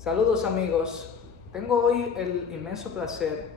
Saludos amigos, tengo hoy el inmenso placer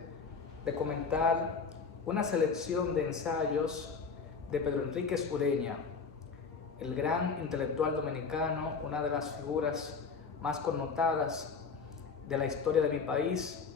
de comentar una selección de ensayos de Pedro Enríquez Ureña, el gran intelectual dominicano, una de las figuras más connotadas de la historia de mi país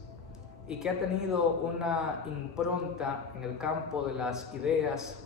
y que ha tenido una impronta en el campo de las ideas,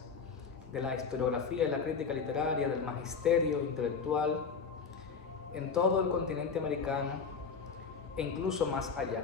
de la historiografía y la crítica literaria, del magisterio intelectual en todo el continente americano e incluso más allá.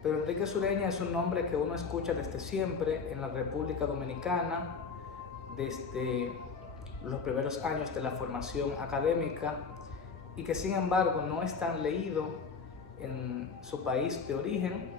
Pedro Enríquez Ureña es un nombre que uno escucha desde siempre en la República Dominicana, desde los primeros años de la formación académica, y que sin embargo no es tan leído en su país de origen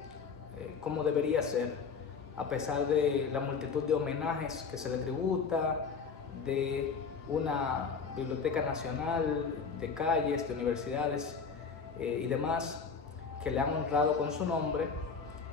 como debería ser, a pesar de la multitud de homenajes que se le tributa, de una biblioteca nacional, de calles, de universidades y demás que le han honrado con su nombre.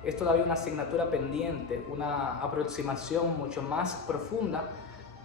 Es todavía una asignatura pendiente, una aproximación mucho más profunda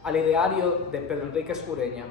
al ideario de Pedro Enríquez Ureña.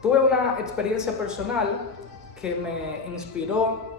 Tuve una experiencia personal que me inspiró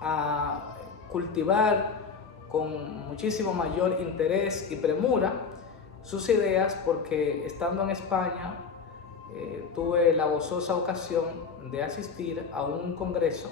a cultivar con muchísimo mayor interés y premura sus ideas, porque estando en España tuve la gozosa ocasión de asistir a un congreso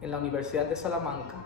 en la Universidad de Salamanca,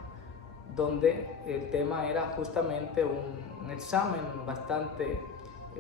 donde el tema era justamente un examen bastante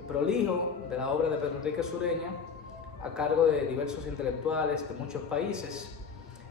prolijo de la obra de Pedro Enríquez Ureña, a cargo de diversos intelectuales de muchos países,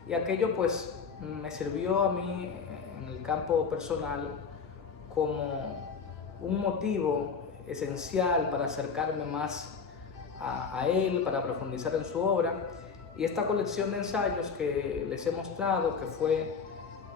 y aquello pues me sirvió a mí en el campo personal como un motivo esencial para acercarme más a él, para profundizar en su obra. Y esta colección de ensayos que les he mostrado, que fue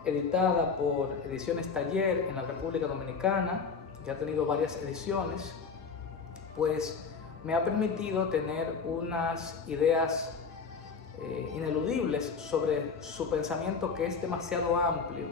editada por Ediciones Taller en la República Dominicana, ya ha tenido varias ediciones, pues me ha permitido tener unas ideas ineludibles sobre su pensamiento, que es demasiado amplio,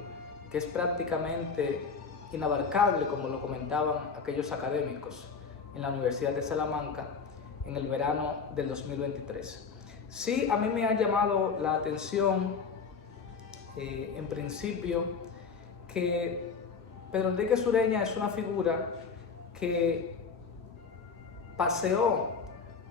que es prácticamente inabarcable, como lo comentaban aquellos académicos en la Universidad de Salamanca en el verano del 2023. Sí, a mí me ha llamado la atención, en principio, que Pedro Enríquez Ureña es una figura que paseó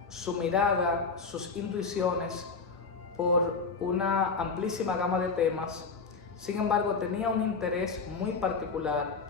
su mirada, sus intuiciones por una amplísima gama de temas. Sin embargo, tenía un interés muy particular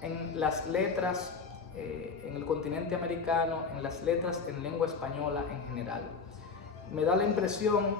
en las letras en el continente americano, en las letras en lengua española en general. Me da la impresión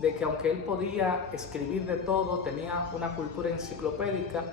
de que aunque él podía escribir de todo, tenía una cultura enciclopédica.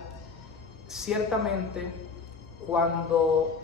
Ciertamente, cuando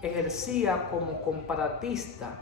ejercía como comparatista,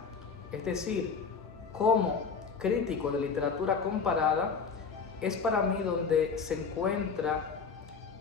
es decir, como crítico de literatura comparada, es para mí donde se encuentra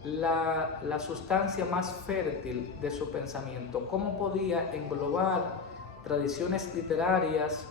la sustancia más fértil de su pensamiento. Cómo podía englobar tradiciones literarias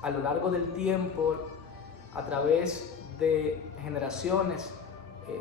a lo largo del tiempo, a través de generaciones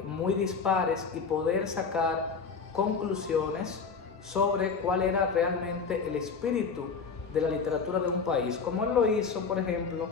muy dispares, y poder sacar conclusiones sobre cuál era realmente el espíritu de la literatura de un país, como él lo hizo, por ejemplo,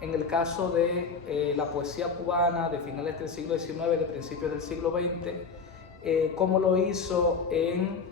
en el caso de la poesía cubana de finales del siglo XIX, de principios del siglo XX, como lo hizo en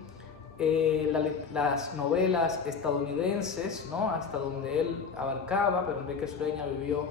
las novelas estadounidenses, ¿no? Hasta donde él abarcaba. Pero Enríquez Ureña vivió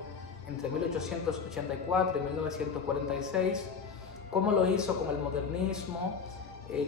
entre 1884 y 1946, cómo lo hizo con el modernismo,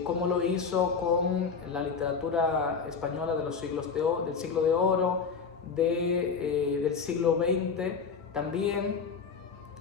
cómo lo hizo con la literatura española de los del siglo de oro, del siglo XX, también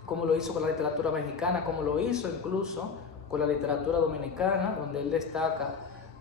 cómo lo hizo con la literatura mexicana, cómo lo hizo incluso con la literatura dominicana, donde él destaca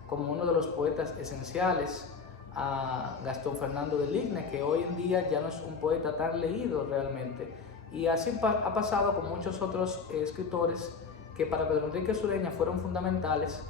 como uno de los poetas esenciales a Gastón Fernando de Ligne, que hoy en día ya no es un poeta tan leído realmente. Y así ha pasado con muchos otros escritores que para Pedro Enríquez Ureña fueron fundamentales,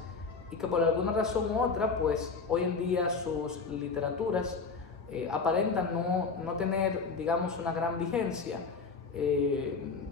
y que por alguna razón u otra, pues hoy en día sus literaturas aparentan no tener, digamos, una gran vigencia,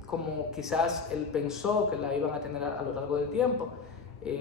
como quizás él pensó que la iban a tener a lo largo del tiempo.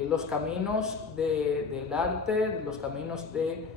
Los caminos del arte, los caminos de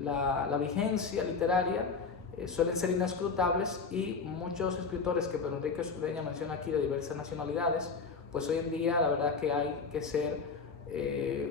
la vigencia literaria suelen ser inescrutables, y muchos escritores que Pedro Enrique Ureña menciona aquí de diversas nacionalidades, pues hoy en día la verdad que hay que ser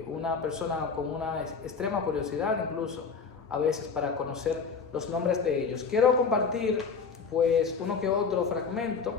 una persona con una extrema curiosidad incluso a veces para conocer los nombres de ellos. Quiero compartir pues uno que otro fragmento.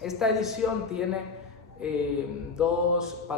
Esta edición tiene dos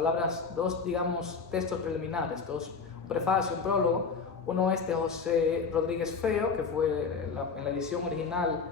digamos textos preliminares, un prefacio, un prólogo. Uno es de José Rodríguez Feo, que fue en la edición original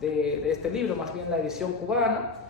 de este libro, más bien la edición cubana,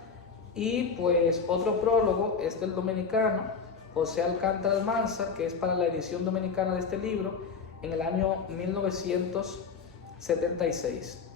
y pues otro prólogo es del dominicano José Alcántara Almanzar, que es para la edición dominicana de este libro en el año 1976.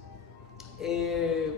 Pedro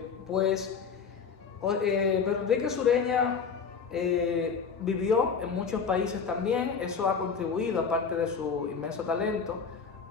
Enrique Ureña vivió en muchos países también. Eso ha contribuido, aparte de su inmenso talento,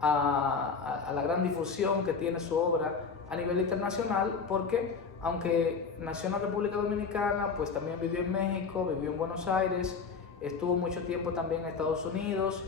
a la gran difusión que tiene su obra a nivel internacional, porque aunque nació en la República Dominicana, pues también vivió en México, vivió en Buenos Aires, estuvo mucho tiempo también en Estados Unidos,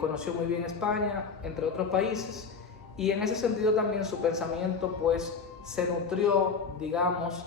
conoció muy bien España, entre otros países, y en ese sentido también su pensamiento pues se nutrió, digamos,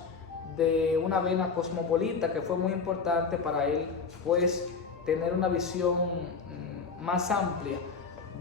de una vena cosmopolita que fue muy importante para él, pues tener una visión más amplia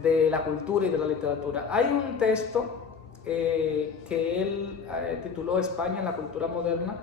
de la cultura y de la literatura. Hay un texto que él tituló España en la cultura moderna.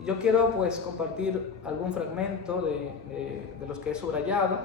Yo quiero pues compartir algún fragmento de los que he subrayado.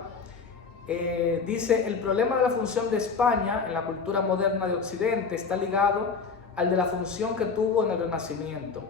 Dice: el problema de la función de España en la cultura moderna de Occidente está ligado al de la función que tuvo en el Renacimiento.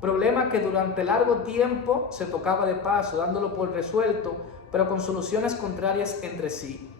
Problema que durante largo tiempo se tocaba de paso, dándolo por resuelto, pero con soluciones contrarias entre sí.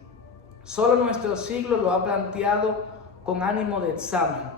Solo nuestro siglo lo ha planteado con ánimo de examen.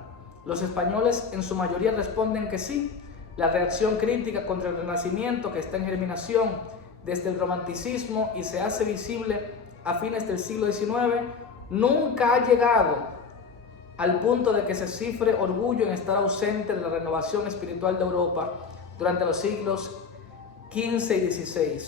Los españoles en su mayoría responden que sí. La reacción crítica contra el Renacimiento, que está en germinación desde el romanticismo y se hace visible a fines del siglo XIX, nunca ha llegado al punto de que se cifre orgullo en estar ausente de la renovación espiritual de Europa durante los siglos XV y XVI.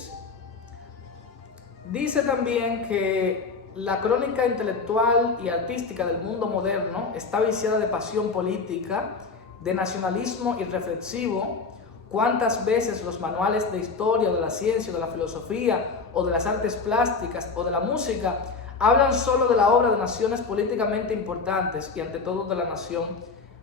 Dice también que la crónica intelectual y artística del mundo moderno está viciada de pasión política, de nacionalismo irreflexivo. ¿Cuántas veces los manuales de historia, de la ciencia, de la filosofía, o de las artes plásticas, o de la música, hablan solo de la obra de naciones políticamente importantes y ante todo de la nación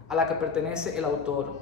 a la que pertenece el autor?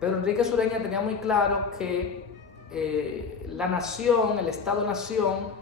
Pedro Enrique Ureña tenía muy claro que la nación, el Estado-nación,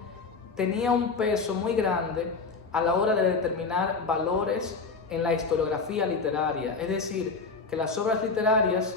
tenía un peso muy grande a la hora de determinar valores en la historiografía literaria. Es decir, que las obras literarias,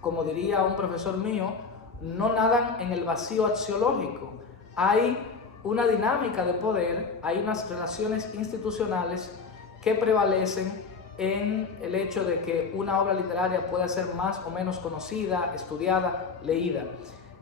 como diría un profesor mío, no nadan en el vacío axiológico. Hay una dinámica de poder, hay unas relaciones institucionales que prevalecen en el hecho de que una obra literaria pueda ser más o menos conocida, estudiada, leída.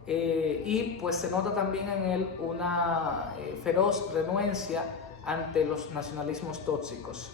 Y pues se nota también en él una feroz renuencia ante los nacionalismos tóxicos.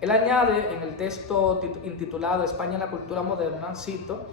Él añade en el texto intitulado España en la cultura moderna, cito: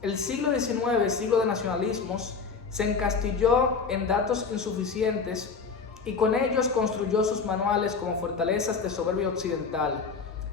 el siglo XIX, siglo de nacionalismos, se encastilló en datos insuficientes y con ellos construyó sus manuales como fortalezas de soberbia occidental.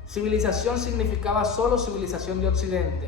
Civilización significaba solo civilización de Occidente.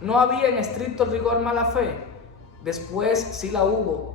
No había en estricto rigor mala fe. Después sí la hubo.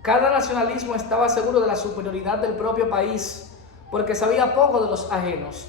Cada nacionalismo estaba seguro de la superioridad del propio país, porque sabía poco de los ajenos.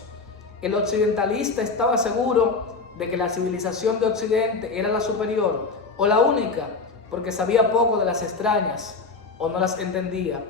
El occidentalista estaba seguro de que la civilización de Occidente era la superior, o la única, porque sabía poco de las extrañas, o no las entendía.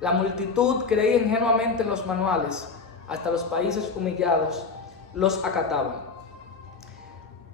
La multitud creía ingenuamente en los manuales, hasta los países humillados los acataban.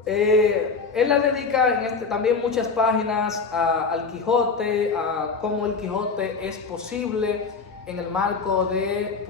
Él le dedica también muchas páginas al Quijote, a cómo el Quijote es posible en el marco de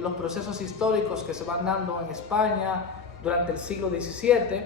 los procesos históricos que se van dando en España durante el siglo XVII.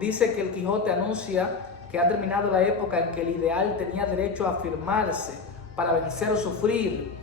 Dice que el Quijote anuncia que ha terminado la época en que el ideal tenía derecho a afirmarse para vencer o sufrir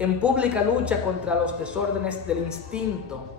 en pública lucha contra los desórdenes del instinto.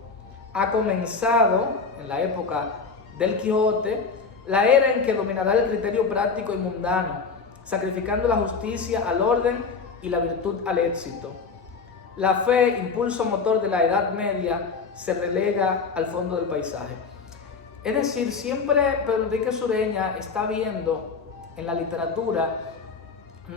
Ha comenzado, en la época del Quijote, la era en que dominará el criterio práctico y mundano, sacrificando la justicia al orden y la virtud al éxito. La fe, impulso motor de la Edad Media, se relega al fondo del paisaje. Es decir, siempre Pedro Enríquez Ureña está viendo en la literatura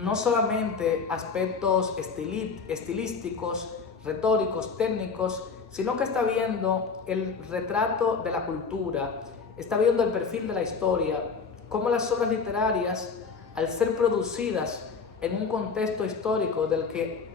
no solamente aspectos estilísticos, retóricos, técnicos, sino que está viendo el retrato de la cultura, está viendo el perfil de la historia, cómo las obras literarias, al ser producidas en un contexto histórico del que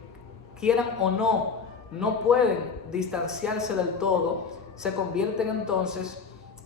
quieran o no pueden distanciarse del todo, se convierten entonces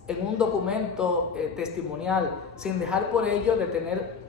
en un documento testimonial, sin dejar por ello de tener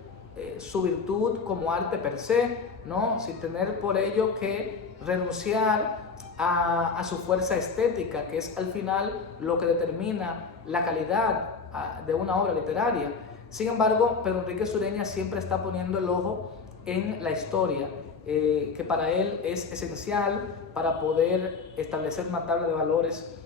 su virtud como arte per se, ¿no? Sin tener por ello que renunciar a su fuerza estética, que es al final lo que determina la calidad de una obra literaria. Sin embargo, Pedro Enríquez Ureña siempre está poniendo el ojo en la historia, que para él es esencial para poder establecer una tabla de valores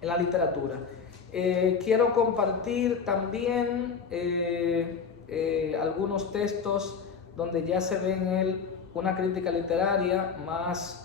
en la literatura. Quiero compartir también algunos textos donde ya se ve en él una crítica literaria más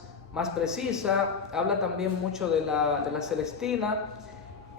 precisa. Habla también mucho de la Celestina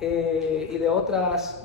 y de otras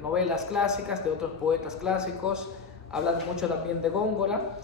novelas clásicas, de otros poetas clásicos. Habla mucho también de Góngora.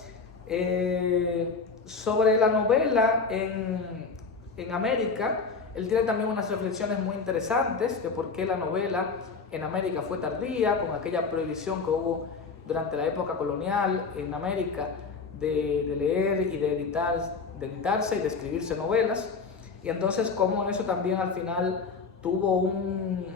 Sobre la novela en América, él tiene también unas reflexiones muy interesantes de por qué la novela en América fue tardía, con aquella prohibición que hubo durante la época colonial en América de leer y de editarse y de escribirse novelas, y entonces cómo eso también al final tuvo un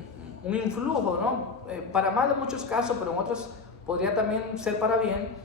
influjo, ¿no? Para mal en muchos casos, pero en otros podría también ser para bien,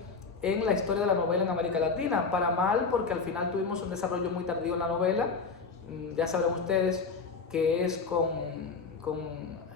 en la historia de la novela en América Latina. Para mal porque al final tuvimos un desarrollo muy tardío en la novela. Ya sabrán ustedes que es con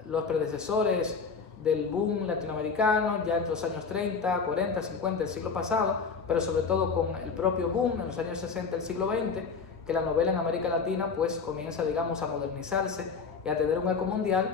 los predecesores del boom latinoamericano, ya entre los años 30, 40, 50 del siglo pasado, pero sobre todo con el propio boom en los años 60 del siglo XX, que la novela en América Latina pues comienza, digamos, a modernizarse y a tener un eco mundial,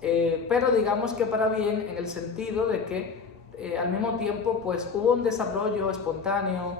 pero digamos que para bien, en el sentido de que al mismo tiempo pues hubo un desarrollo espontáneo,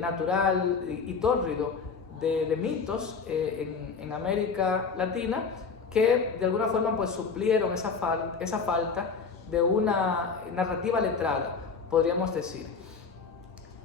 natural y tórrido de mitos en América Latina, que de alguna forma pues suplieron esa falta de una narrativa letrada, podríamos decir.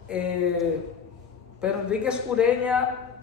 Pero Enríquez Ureña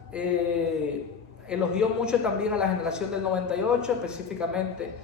elogió mucho también a la generación del 98, específicamente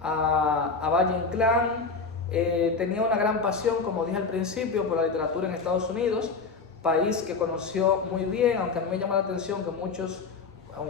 a Valle Inclán. Tenía una gran pasión, como dije al principio, por la literatura en Estados Unidos, país que conoció muy bien, aunque a mí me llama la atención que muchos,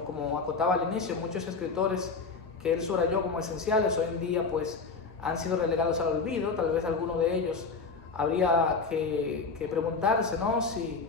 como acotaba al inicio, muchos escritores que él subrayó como esenciales, hoy en día pues han sido relegados al olvido. Tal vez alguno de ellos habría que preguntarse, ¿no? si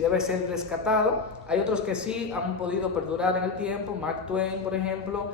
debe ser rescatado. Hay otros que sí han podido perdurar en el tiempo, Mark Twain, por ejemplo,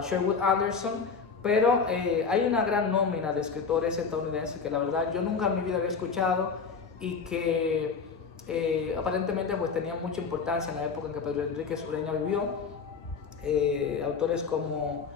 Sherwood Anderson, pero hay una gran nómina de escritores estadounidenses que la verdad yo nunca en mi vida había escuchado y que aparentemente pues tenían mucha importancia en la época en que Pedro Enríquez Ureña vivió. Autores como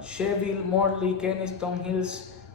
Sheville, Morley, Kenny, Stonehill,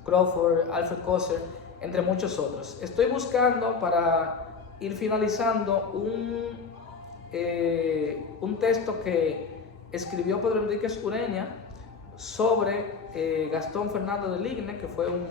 Crawford, Alfred Coser, entre muchos otros. Estoy buscando, para ir finalizando, un texto que escribió Pedro Enríquez Ureña sobre Gastón Fernando de Ligne, que fue un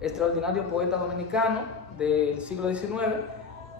extraordinario poeta dominicano del siglo XIX,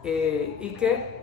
y que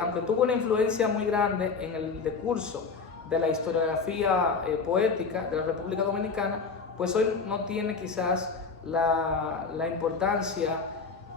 aunque tuvo una influencia muy grande en el decurso de la historiografía poética de la República Dominicana, pues hoy no tiene quizás la importancia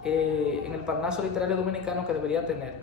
en el parnaso literario dominicano que debería tener.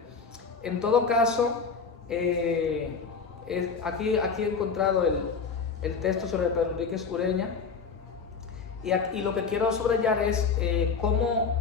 En todo caso, aquí he encontrado el texto sobre Pedro Enríquez Ureña, y lo que quiero subrayar es cómo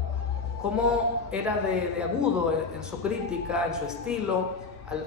era de agudo en su crítica, en su estilo,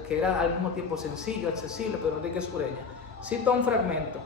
que era al mismo tiempo sencillo, accesible, Pedro Enríquez Ureña. Cito un fragmento: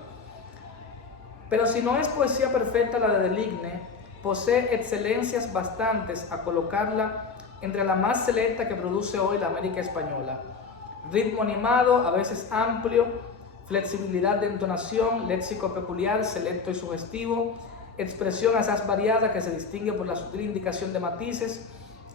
pero si no es poesía perfecta la de Ligne, posee excelencias bastantes a colocarla entre la más selecta que produce hoy la América española. Ritmo animado, a veces amplio, flexibilidad de entonación, léxico peculiar, selecto y sugestivo, expresión asaz variada que se distingue por la sutil indicación de matices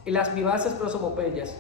y las vivaces prosopopeyas,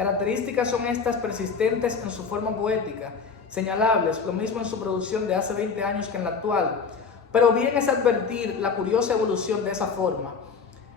Características son estas persistentes en su forma poética, señalables, lo mismo en su producción de hace 20 años que en la actual. Pero bien es advertir la curiosa evolución de esa forma.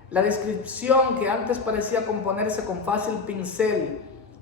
La descripción que antes parecía componerse con fácil pincel,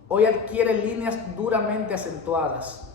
hoy adquiere líneas duramente acentuadas.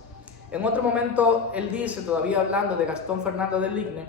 En otro momento él dice, todavía hablando de Gastón Fernando de Ligne,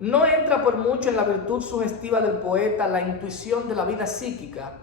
no entra por mucho en la virtud sugestiva del poeta la intuición de la vida psíquica.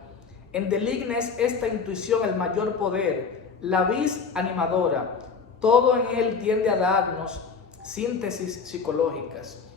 En de Ligne es esta intuición el mayor poder, la vis animadora. Todo en él tiende a darnos síntesis psicológicas.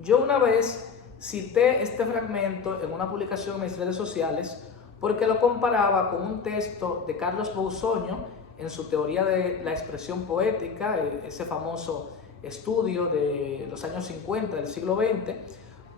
Yo una vez cité este fragmento en una publicación en mis redes sociales porque lo comparaba con un texto de Carlos Boussoño en su teoría de la expresión poética, ese famoso estudio de los años 50 del siglo XX,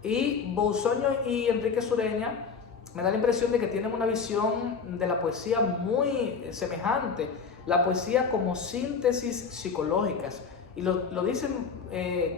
y Boussoño y Enríquez Ureña me da la impresión de que tienen una visión de la poesía muy semejante, la poesía como síntesis psicológicas, y lo dicen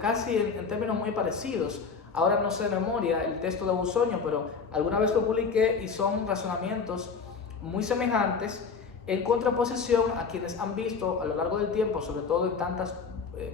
casi en términos muy parecidos. Ahora no sé de memoria el texto de Boussoño, pero alguna vez lo publiqué y son razonamientos muy semejantes, en contraposición a quienes han visto a lo largo del tiempo, sobre todo en tantas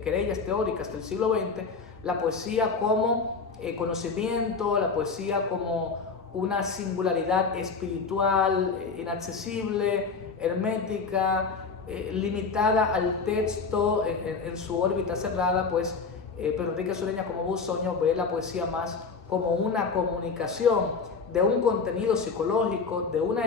querellas teóricas del siglo XX, la poesía como conocimiento, la poesía como una singularidad espiritual, inaccesible, hermética, limitada al texto en su órbita cerrada, pues Pedro Enríquez Ureña como Boussoño ve la poesía más como una comunicación de un contenido psicológico, de una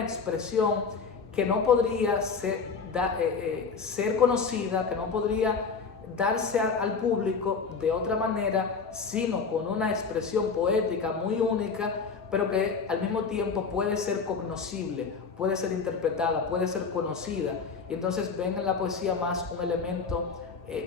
expresión que no podría ser conocida, que no podría darse al público de otra manera, sino con una expresión poética muy única, pero que al mismo tiempo puede ser cognoscible, puede ser interpretada, puede ser conocida. Y entonces ven en la poesía más un elemento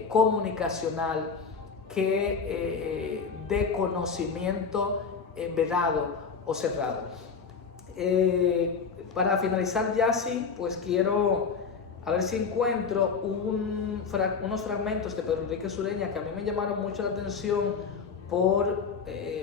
comunicacional que de conocimiento vedado o cerrado. Para finalizar ya sí, pues quiero a ver si encuentro unos fragmentos de Pedro Enríquez Ureña que a mí me llamaron mucho la atención por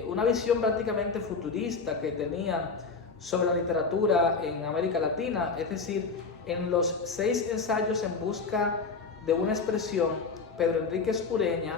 una visión prácticamente futurista que tenía sobre la literatura en América Latina. Es decir, en los 6 ensayos en busca de una expresión, Pedro Enríquez Ureña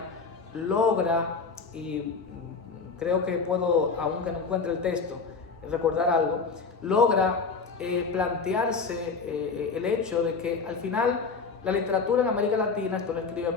logra, y creo que puedo, aunque no encuentre el texto, recordar algo, logra plantearse el hecho de que al final la literatura en América Latina, esto lo escribe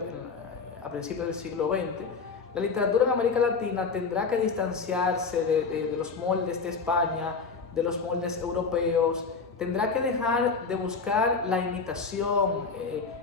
a principios del siglo XX, la literatura en América Latina tendrá que distanciarse de los moldes de España, de los moldes europeos, tendrá que dejar de buscar la imitación,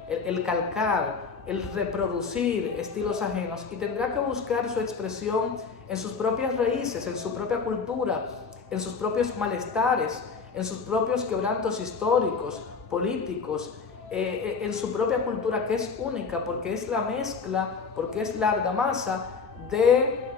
el calcar, el reproducir estilos ajenos, y tendrá que buscar su expresión en sus propias raíces, en su propia cultura, en sus propios malestares, en sus propios quebrantos históricos, políticos, en su propia cultura, que es única porque es la mezcla, porque es la argamasa de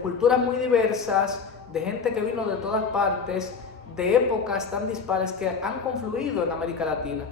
culturas muy diversas, de gente que vino de todas partes, de épocas tan dispares que han confluido en América Latina.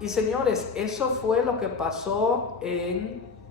Y señores, eso fue lo que pasó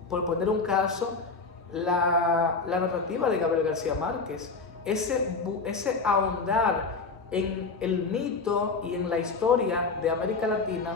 por poner un caso, la narrativa de Gabriel García Márquez, ese ahondar en el mito y en la historia de América Latina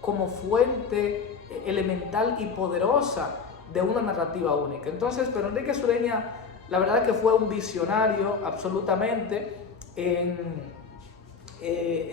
como fuente elemental y poderosa de una narrativa única. Entonces, Pedro Enríquez Ureña, la verdad es que fue un visionario absolutamente en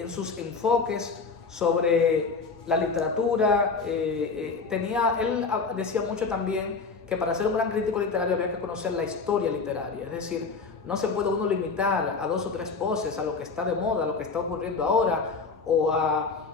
sus enfoques sobre la literatura. Él decía mucho también que para ser un gran crítico literario había que conocer la historia literaria, es decir, no se puede uno limitar a 2 o 3 poses, a lo que está de moda, a lo que está ocurriendo ahora, o a,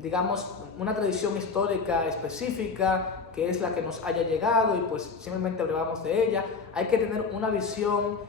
digamos, una tradición histórica específica que es la que nos haya llegado y pues simplemente hablamos de ella. Hay que tener una visión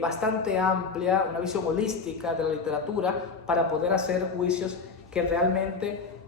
bastante amplia, una visión holística de la literatura para poder hacer juicios que realmente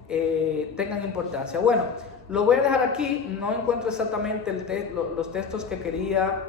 tengan importancia. Bueno, lo voy a dejar aquí, no encuentro exactamente los textos que quería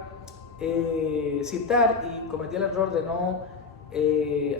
citar y cometí el error de no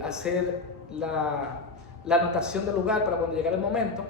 hacer la anotación del lugar para cuando llegara el momento,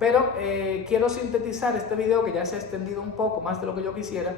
pero quiero sintetizar este video que ya se ha extendido un poco más de lo que yo quisiera,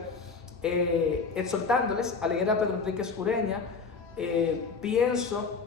exhortándoles a leer a Pedro Enríquez Ureña. Pienso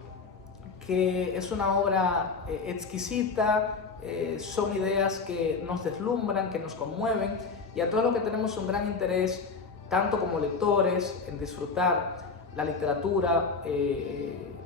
que es una obra exquisita, son ideas que nos deslumbran, que nos conmueven, y a todos los que tenemos un gran interés, tanto como lectores, en disfrutar la literatura,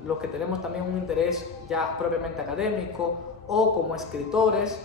los que tenemos también un interés ya propiamente académico o como escritores,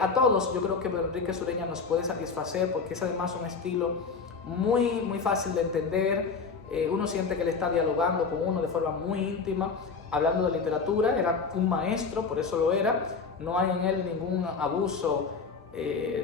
a todos yo creo que Pedro Enríquez Ureña nos puede satisfacer, porque es además un estilo muy fácil de entender. Uno siente que él está dialogando con uno de forma muy íntima, hablando de literatura. Era un maestro, por eso lo era. No hay en él ningún abuso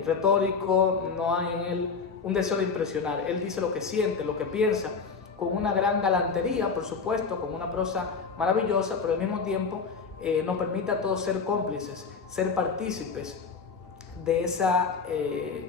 retórico, no hay en él un deseo de impresionar. Él dice lo que siente, lo que piensa, con una gran galantería, por supuesto, con una prosa maravillosa, pero al mismo tiempo nos permite a todos ser cómplices, ser partícipes de esa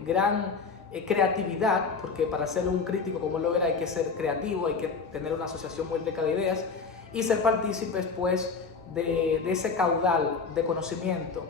gran creatividad, porque para ser un crítico como lo era hay que ser creativo, hay que tener una asociación muy rica de ideas, y ser partícipes pues de ese caudal de conocimiento,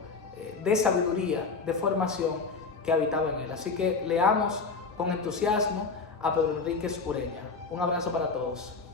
de sabiduría, de formación que habitaba en él. Así que leamos con entusiasmo a Pedro Enríquez Ureña. Un abrazo para todos.